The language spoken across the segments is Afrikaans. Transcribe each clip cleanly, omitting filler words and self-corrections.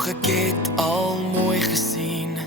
Doch ek het al mooi gesien.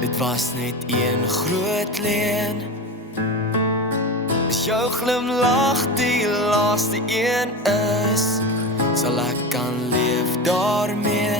Dit was net een groot leen. As jou glimlach die laaste een is, sal ek kan leef daarmee.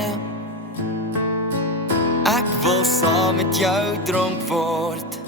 Ek wil saam met jou dronk word.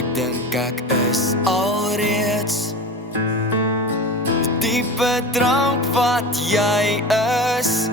Ek dink ek is alreeds die diepe drank wat jy is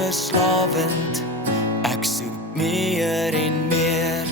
verslawend. Ek soek meer en meer.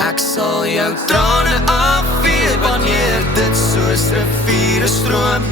Ek sal jou trane afvee wanneer dit soos riviere stroom.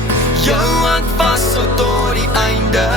Jou hand vashou tot die einde.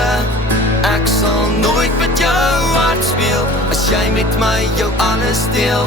Ek sal nooit met jou hart speel as jy met my jou alles deel,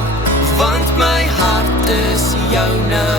want my hart is joune.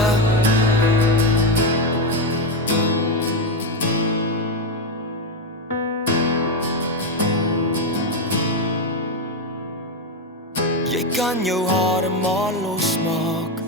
Jy kan jou hare maar losmaak,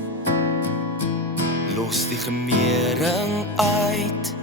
los die gemering uit.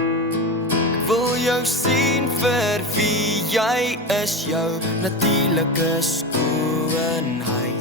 Ek wil jou sien vir wie jy is, jou natuurlike skoonheid.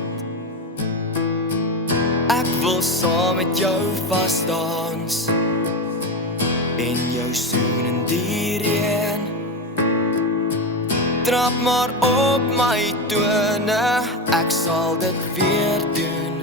Ek wil saam met jou vasdans en jou soen in die reën. Trap maar op my tone, ek sal dit weer doen,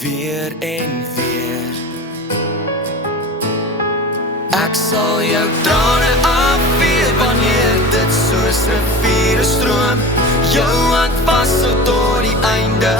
weer en weer. Ek sal jou trane afvee wanneer dit soos riviere stroom. Jou hand vashou tot die einde.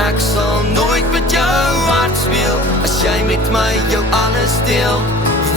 Ek sal nooit met jou hart speel as jy met my jou alles deel,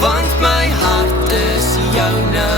want my hart is joune.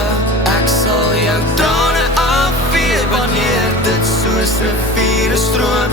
Ek sal jou trane afvee wanneer dit soos riviere stroom.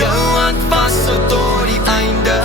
Jou hand vashou tot die einde.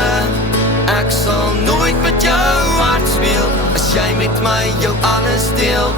Ek sal nooit met jou hart speel as jy met my jou alles deel,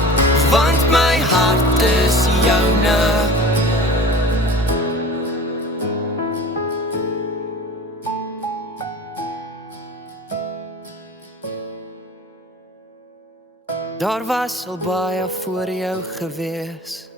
want my hart is joune. Daar was al baie voor jou gewees,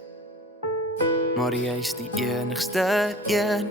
maar jy is die enigste een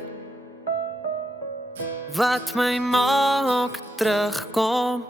wat my maak terugkom,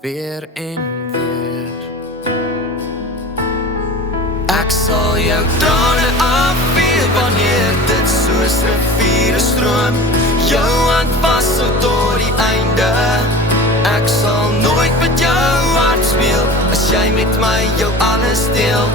weer en weer. Ek sal jou trane afvee wanneer dit soos riviere stroom. Jou hand vashou tot die einde. Ek sal nooit met jou hart speel as jy met my jou alles deel,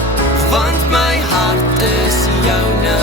want my hart is joune.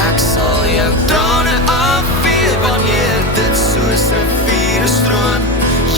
Ek sal jou trane afvee wanneer dit soos riviere stroom.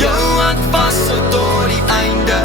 Jou hand vashou tot die einde.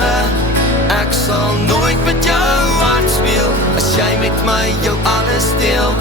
Ek sal nooit met jou hart speel as jy met my jou alles deel,